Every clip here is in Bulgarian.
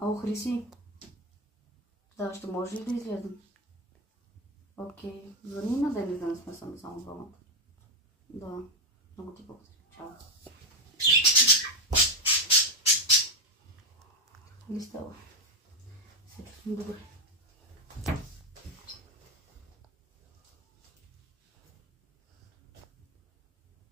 Хриси. Да, ще може ли да излезем? Окей. Звъни на Денис да не сме само двамата. Да. Много ти благодаря. Чао. Не става. Се чувствам добре.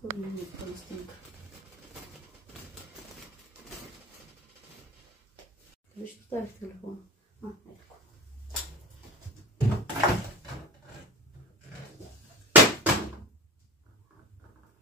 Сигурно ми е по-настинка. Къде ще оставиш телефона? Ето.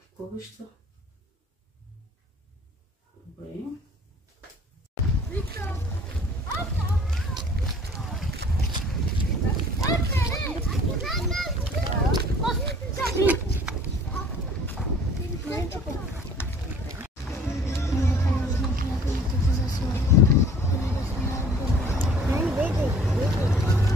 Какво беше това? Добре.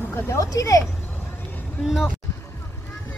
Но къде отиде? Но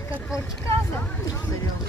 какво ти каза? Сериозно.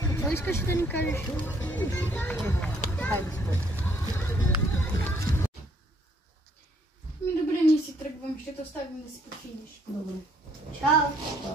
Какво искаш да ни кажеш? Хайде спой. Добре, ние си тръгвам. Ще те оставим да си починеш. Добре. Чао! Чао.